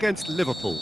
against Liverpool.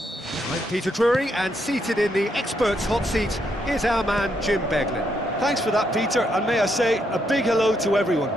I'm Peter Drury, and seated in the experts' hot seat is our man Jim Beglin. Thanks for that, Peter, and may I say a big hello to everyone.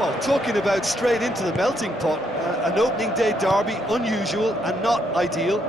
Well, talking about straight into the melting pot, an opening day derby, unusual and not ideal,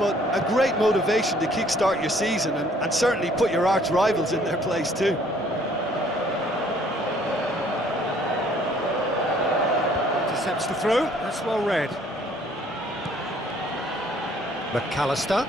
but a great motivation to kick-start your season and certainly put your arch-rivals in their place too. Intercepts the throw, that's well read. McAllister.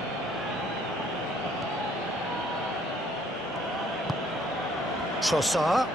Trossard.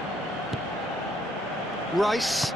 Rice.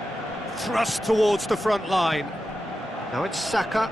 Thrust towards the front line. Now it's Saka.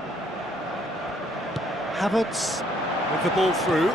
Havertz with the ball through.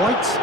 White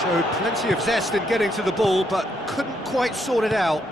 showed plenty of zest in getting to the ball, but couldn't quite sort it out.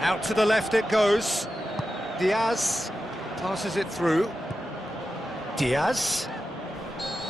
Out to the left it goes. Diaz passes it through. Diaz.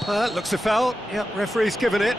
Looks a foul. Yep, referee's given it.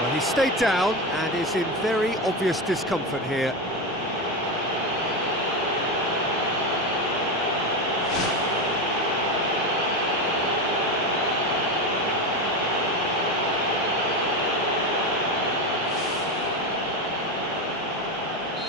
Well, he stayed down and is in very obvious discomfort here.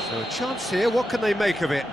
So a chance here, what can they make of it?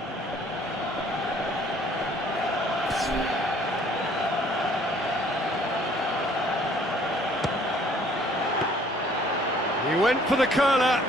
He went for the curler.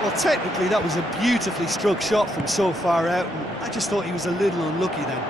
Well, technically that was a beautifully struck shot from so far out, and I just thought he was a little unlucky then.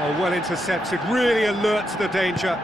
Oh, well intercepted, really alert to the danger.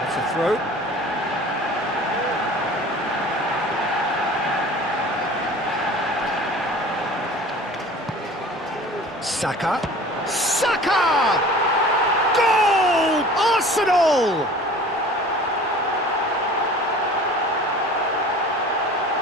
That's a throw. Saka. Saka! Goal! Arsenal!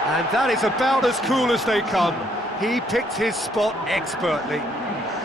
And that is about as cool as they come. He picked his spot expertly.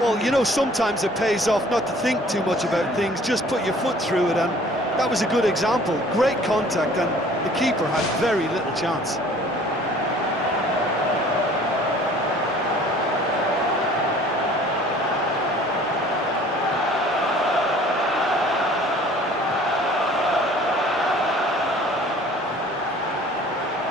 Well, you know, sometimes it pays off not to think too much about things, just put your foot through it, and that was a good example. Great contact, and the keeper had very little chance.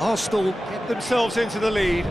Arsenal get themselves into the lead.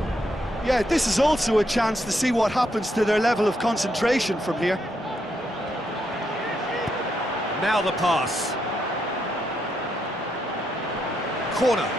Yeah, this is also a chance to see what happens to their level of concentration from here. Now the pass. Corner.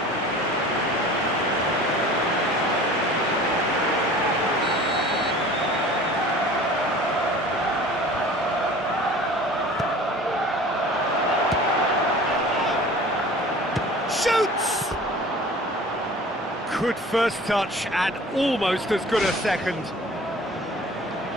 Shoots! Good first touch and almost as good a second.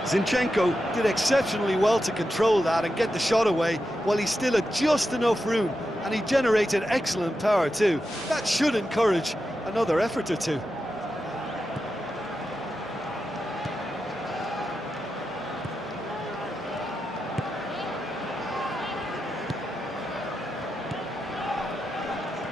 Zinchenko did exceptionally well to control that and get the shot away while he still had just enough room, and he generated excellent power too. That should encourage another effort or two.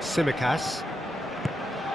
Tsimikas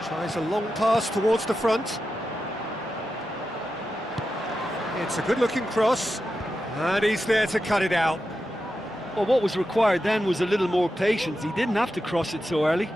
tries a long pass towards the front. It's a good-looking cross, and he's there to cut it out. Well, what was required then was a little more patience. He didn't have to cross it so early.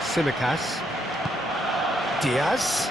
Tsimikas. Diaz.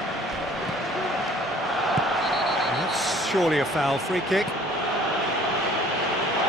That's surely a foul. Free kick.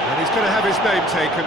And he's going to have his name taken.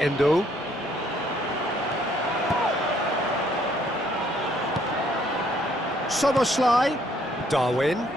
Endo. Soboslai. Darwin.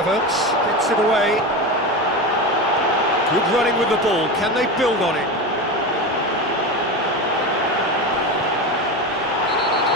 Havertz gets it away. Good running with the ball. Can they build on it?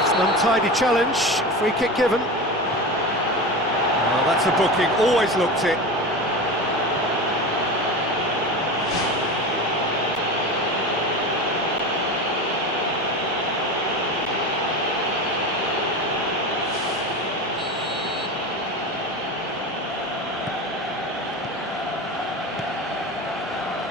It's an untidy challenge. Free kick given. Oh, that's a booking. Always looked it.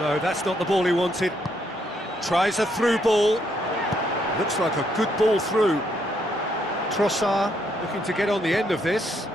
No, that's not the ball he wanted. Tries a through ball. Looks like a good ball through. Trossard looking to get on the end of this.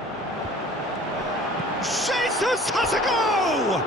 Jesus has a goal!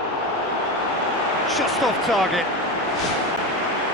Just off target.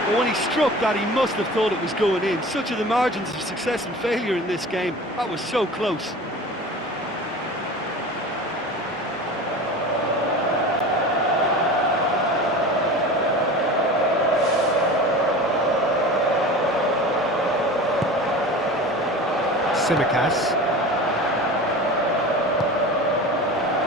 Well, when he struck that, he must have thought it was going in. Such are the margins of success and failure in this game. That was so close. Tsimikas.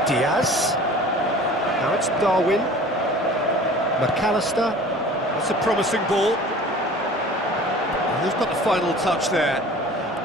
Diaz. Now it's Darwin. McAllister. That's a promising ball. And who's got the final touch there?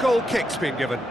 Goal kick's been given.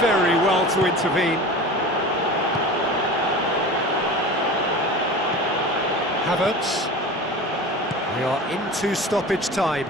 Very well to intervene. Havertz. We are into stoppage time.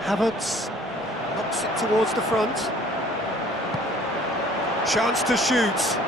Havertz knocks it towards the front. Chance to shoot.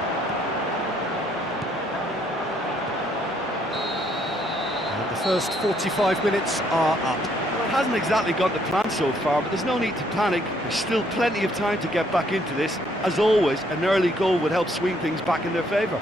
And the first 45 minutes are up. It hasn't exactly got the plan so far, but there's no need to panic. There's still plenty of time to get back into this. As always, an early goal would help swing things back in their favour.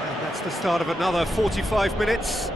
And that's the start of another 45 minutes.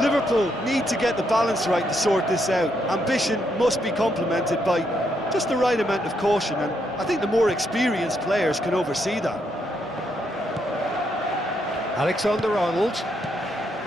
Liverpool need to get the balance right to sort this out. Ambition must be complemented by just the right amount of caution, and I think the more experienced players can oversee that. Alexander-Arnold.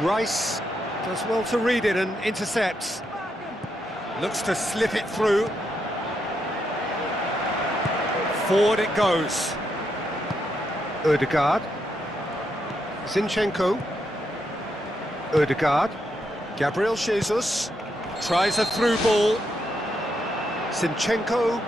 Rice does well to read it and intercepts. Looks to slip it through. Forward it goes. Ødegaard. Zinchenko. Ødegaard. Gabriel Jesus tries a through ball. Zinchenko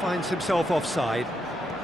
finds himself offside.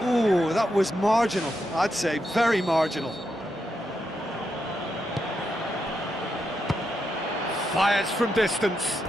Ooh, that was marginal. I'd say very marginal. Fires from distance.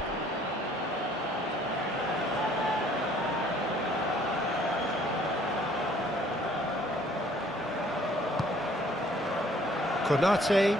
Konate.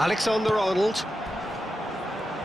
Alexander-Arnold.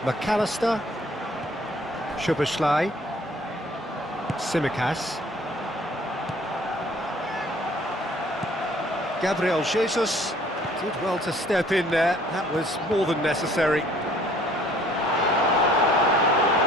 McAllister. Szoboszlai. Tsimikas. Gabriel Jesus did well to step in there. That was more than necessary.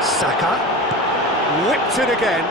Saka whipped it again.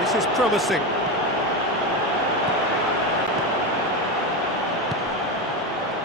This is promising.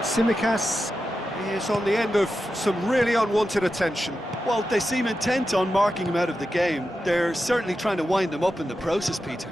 Tsimikas is on the end of some really unwanted attention. Well, they seem intent on marking him out of the game. They're certainly trying to wind him up in the process, Peter.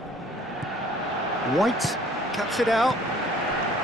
White cuts it out.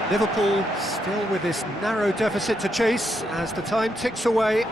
Liverpool still with this narrow deficit to chase as the time ticks away.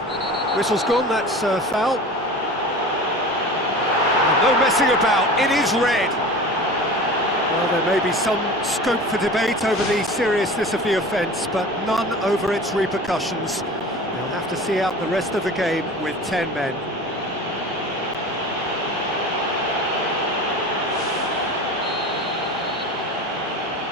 Whistle's gone, that's a foul. No messing about, it is red. Well, there may be some scope for debate over the seriousness of the offence, but none over its repercussions. They'll have to see out the rest of the game with 10 men.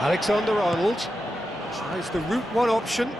Alexander-Arnold tries the route one option.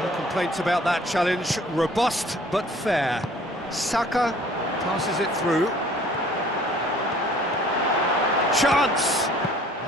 No complaints about that challenge. Robust but fair. Saka Passes it through. Chance!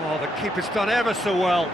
Oh, the keeper's done ever so well.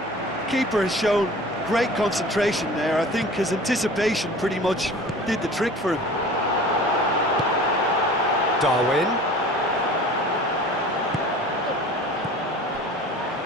Keeper has shown great concentration there. I think his anticipation pretty much did the trick for him. Darwin.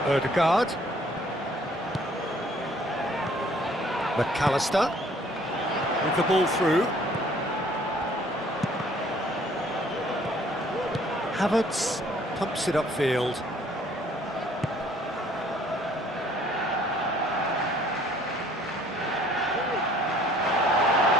Ødegaard. McAllister. With the ball through. Havertz pumps it upfield.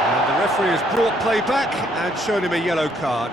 And the referee has brought play back and shown him a yellow card.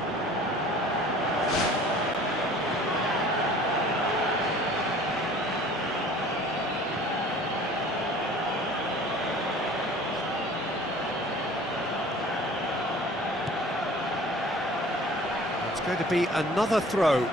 It's going to be another throw.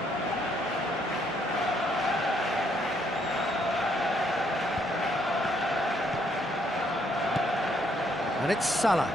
And it's Salah.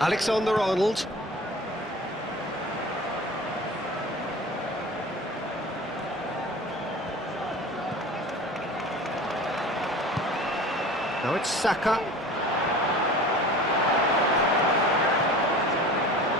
Alexander-Arnold. Now it's Saka.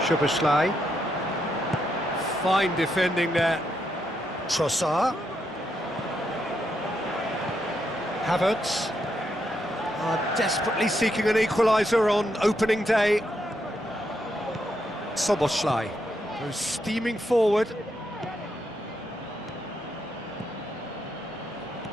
Szoboszlai. Fine defending there. Trossard. Havertz. Desperately seeking an equaliser on opening day. Szoboszlai goes steaming forward.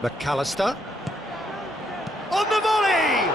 McAllister. On the volley!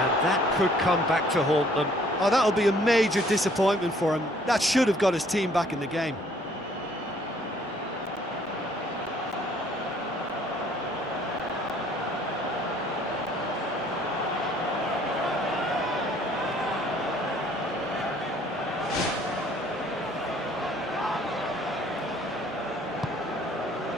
And that could come back to haunt them. Oh, that'll be a major disappointment for him. That should have got his team back in the game.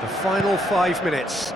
The final 5 minutes.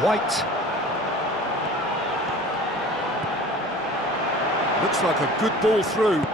White. Looks like a good ball through.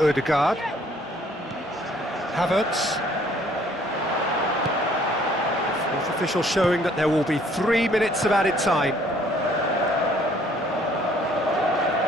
Ødegaard. Havertz. Fourth official showing that there will be 3 minutes of added time.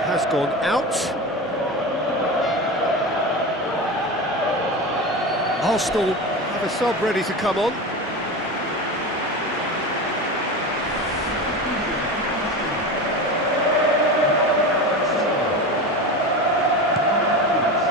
Has gone out. Arsenal have a sub ready to come on.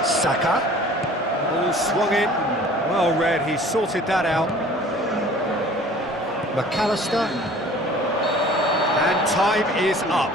Saka. Ball swung in. Well read, he sorted that out. McAllister. And time is up.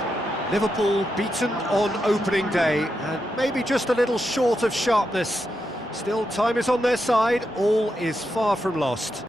Liverpool beaten on opening day, and maybe just a little short of sharpness. Still, time is on their side, all is far from lost.